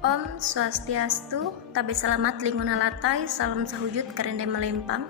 Om Swastiastu, tabe selamat linguna latai, salam sahujud kerende melempang.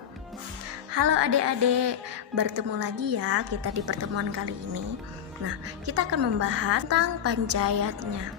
Halo adik-adik, bertemu lagi ya kita di pertemuan kali ini. Nah, kita akan membahas tentang pancayatnya.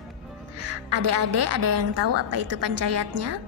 Adik-adik ada yang tahu apa itu pancayatnya?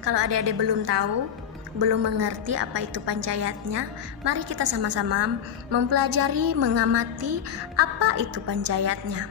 Kalau adik-adik belum tahu, belum mengerti apa itu pancayatnya, mari kita sama-sama mempelajari, mengamati apa itu pancayatnya.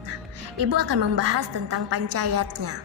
Nah, Ibu akan membahas tentang pancayatnya.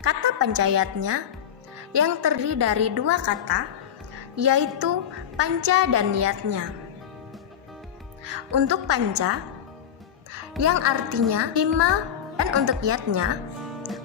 Kata pancayatnya yang terdiri dari dua kata, yaitu panca dan yatnya. Untuk panca, yang artinya 5, dan untuk yatnya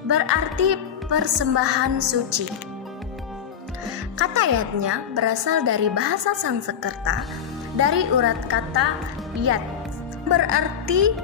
berarti persembahan suci. Kata yatnya berasal dari bahasa Sanskerta dari urat kata yat, berarti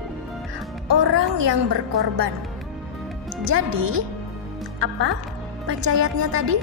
orang yang berkorban. Jadi, apa pancayatnya tadi?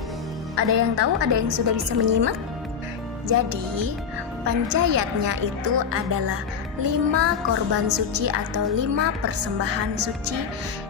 Ada yang tahu? Ada yang sudah bisa menyimak? Jadi, pancayatnya itu adalah 5 korban suci atau 5 persembahan suci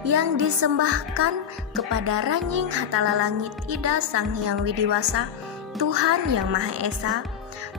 yang disembahkan kepada Ranying Hatala Langit Ida Sang Hyang Widiwasa, Tuhan Yang Maha Esa,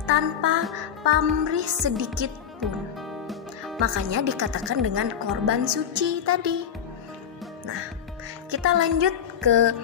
tanpa pamrih sedikit pun. Makanya dikatakan dengan korban suci tadi. Nah, kita lanjut ke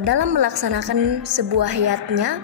dalam melaksanakan sebuah yatnya,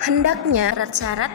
hendaknya syarat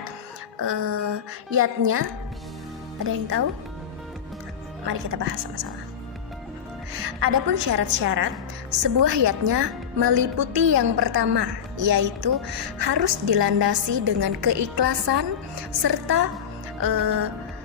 yatnya, ada yang tahu? Mari kita bahas sama-sama. Adapun syarat-syarat sebuah yatnya meliputi yang pertama, yaitu harus dilandasi dengan keikhlasan serta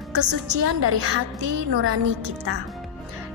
kesucian dari hati nurani kita.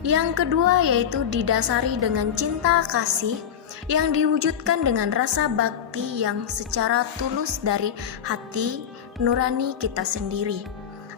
Yang kedua yaitu didasari dengan cinta kasih yang diwujudkan dengan rasa bakti yang secara tulus dari hati nurani kita sendiri.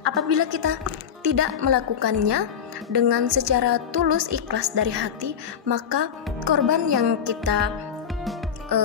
Apabila kita tidak melakukannya dengan secara tulus ikhlas dari hati, maka korban yang kita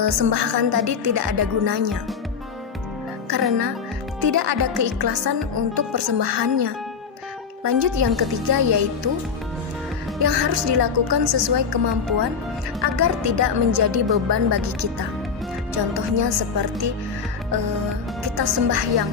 sembahkan tadi tidak ada gunanya, karena tidak ada keikhlasan untuk persembahannya. Lanjut yang ketiga yaitu yang harus dilakukan sesuai kemampuan agar tidak menjadi beban bagi kita. Contohnya seperti kita sembahyang.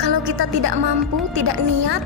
Kalau kita tidak mampu, tidak niat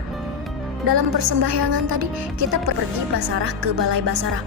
dalam persembahyangan tadi, kita pergi basarah ke balai basarah.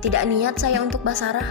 Tidak niat saya untuk basarah,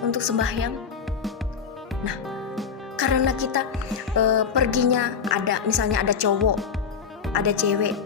untuk sembahyang. Nah, karena kita perginya misalnya ada cowok, ada cewek,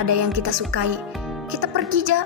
ada yang kita sukai, kita pergi aja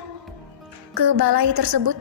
ke balai tersebut,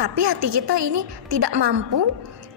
tapi hati kita ini tidak mampu,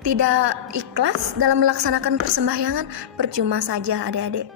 tidak ikhlas dalam melaksanakan persembahyangan, percuma saja adik-adik.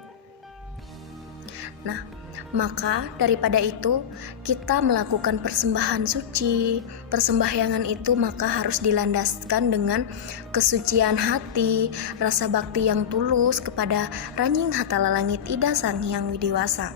Nah, maka daripada itu kita melakukan persembahan suci, persembahyangan itu maka harus dilandaskan dengan kesucian hati, rasa bakti yang tulus kepada Ranying Hatala Langit Ida Sang Hyang Widiwasa.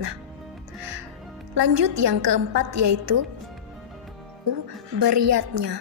Nah, lanjut yang keempat yaitu beriatnya.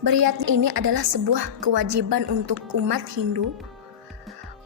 Beriat ini adalah sebuah kewajiban untuk umat Hindu,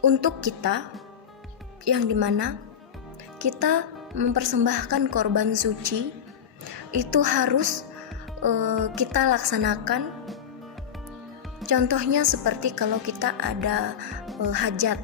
untuk kita, yang dimana kita mempersembahkan korban suci itu harus kita laksanakan. Contohnya seperti kalau kita ada hajat,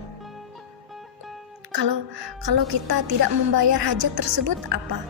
kalau kita tidak membayar hajat tersebut, apa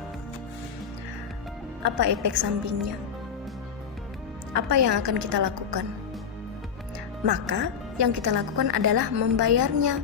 efek sampingnya? Apa yang akan kita lakukan? Maka yang kita lakukan adalah membayarnya.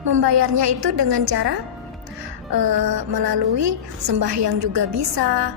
Membayarnya itu dengan cara melalui sembahyang juga bisa,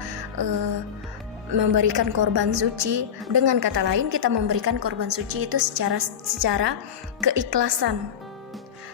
memberikan korban suci. Dengan kata lain, kita memberikan korban suci itu secara keikhlasan,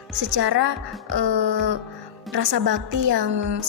secara rasa bakti yang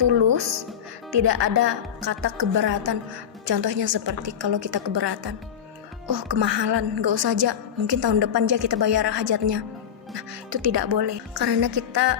tulus, tidak ada kata keberatan. Contohnya seperti kalau kita keberatan, kemahalan, gak usah aja, mungkin tahun depan aja kita bayar hajatnya. Nah, itu tidak boleh, karena kita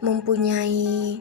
mempunyai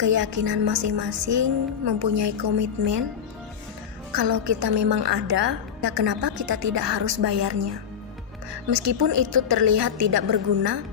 keyakinan masing-masing, mempunyai komitmen. Kalau kita memang ada, ya kenapa kita tidak harus bayarnya? Meskipun itu terlihat tidak berguna,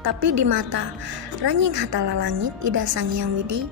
tapi di mata Ranying Hatala Langit, Ida Sang Hyang Widi,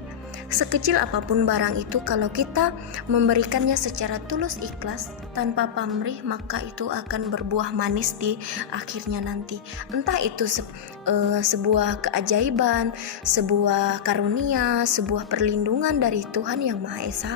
sekecil apapun barang itu, kalau kita memberikannya secara tulus ikhlas tanpa pamrih, maka itu akan berbuah manis di akhirnya nanti. Entah itu sebuah keajaiban, sebuah karunia, sebuah perlindungan dari Tuhan Yang Maha Esa,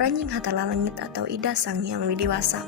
Ranying Hatala Langit atau Ida Sang Hyang Widiwasa.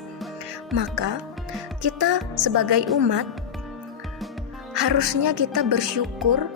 Maka kita sebagai umat harusnya kita bersyukur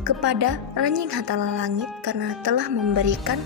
kepada Ranying Hatala Langit karena telah memberikan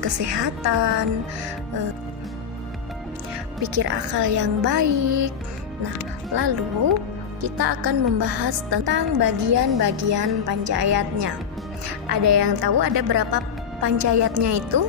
kesehatan, pikir akal yang baik. Nah, lalu kita akan membahas tentang bagian-bagian pancayatnya. Ada yang tahu ada berapa pancayatnya itu?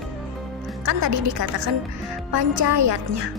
Kan tadi dikatakan pancayatnya.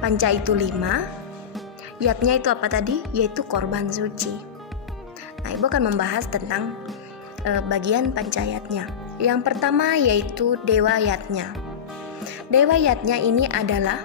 Panca itu 5, yatnya itu apa tadi? Yaitu korban suci. Nah, Ibu akan membahas tentang bagian pancayatnya. Yang pertama yaitu dewa yatnya. Dewa yatnya ini adalah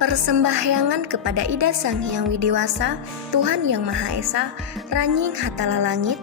persembahyangan kepada Ida Sang Hyang Widiwasa, Tuhan Yang Maha Esa, Ranying Hatala Langit,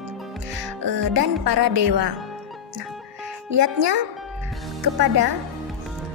dan para dewa. Nah, yatnya kepada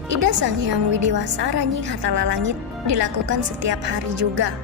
Ida Sang Hyang Widiwasa, Ranying Hatala Langit dilakukan setiap hari juga.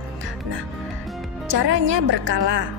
Nah, caranya berkala,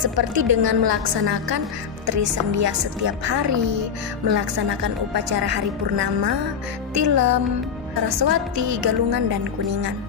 seperti dengan melaksanakan Trisandia setiap hari, melaksanakan upacara hari purnama, tilem, Saraswati, Galungan, dan Kuningan.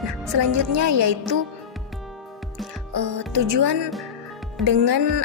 Nah, selanjutnya yaitu tujuan dengan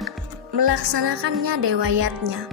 melaksanakannya dewayatnya.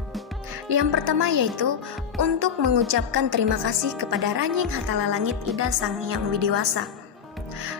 Yang pertama yaitu untuk mengucapkan terima kasih kepada Ranying Hatala Langit, Ida Sang Hyang Widiwasa.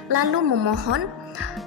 Lalu memohon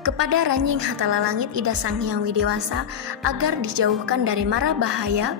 kepada Ranying Hatala Langit, Ida Sang Hyang Widiwasa agar dijauhkan dari mara bahaya.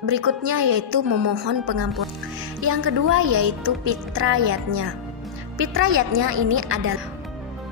Berikutnya yaitu memohon pengampunan. Yang kedua yaitu pitrayatnya. Pitrayatnya ini adalah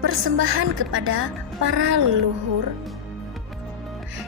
persembahan kepada para leluhur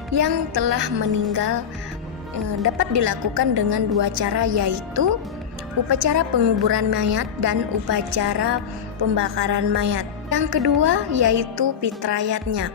yang telah meninggal. Dapat dilakukan dengan 2 cara, yaitu upacara penguburan mayat dan upacara pembakaran mayat. Yang kedua yaitu pitrayatnya,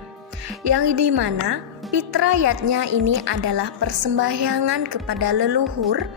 yang di mana pitrayatnya ini adalah persembahyangan kepada leluhur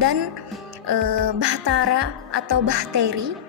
dan bahtara atau bahteri.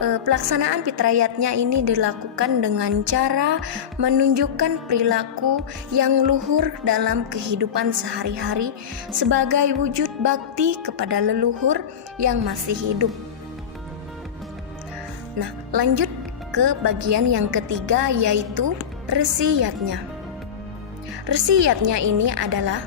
Pelaksanaan pitrayatnya ini dilakukan dengan cara menunjukkan perilaku yang luhur dalam kehidupan sehari-hari sebagai wujud bakti kepada leluhur yang masih hidup. Nah, lanjut ke bagian yang ketiga yaitu resiyatnya. Resiyatnya ini adalah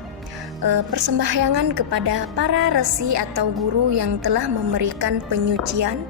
persembahyangan kepada para resi atau guru yang telah memberikan penyucian.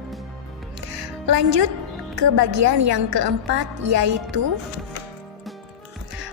Lanjut ke bagian yang keempat yaitu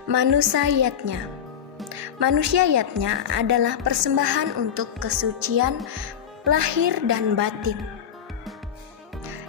manusayatnya. Manusiayatnya adalah persembahan untuk kesucian lahir dan batin.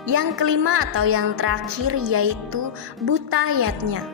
Yang kelima atau yang terakhir yaitu butayatnya.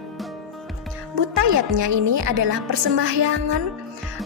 Butayatnya ini adalah persembahyangan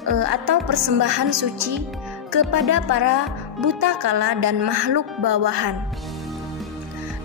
atau persembahan suci kepada para buta kala dan makhluk bawahan.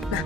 Nah,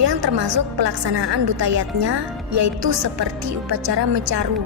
yang termasuk pelaksanaan butayatnya yaitu seperti upacara mecaru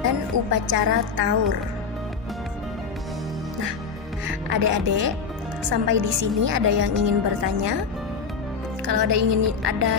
dan upacara taur. Nah, adik-adik, sampai di sini ada yang ingin bertanya? Kalau ada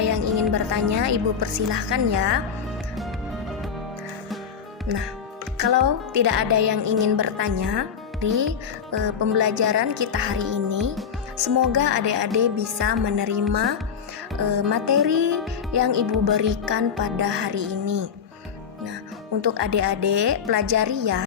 yang ingin bertanya, Ibu persilahkan ya. Nah, kalau tidak ada yang ingin bertanya di pembelajaran kita hari ini, semoga adik-adik bisa menerima materi yang Ibu berikan pada hari ini. Nah, untuk adik-adik pelajari ya.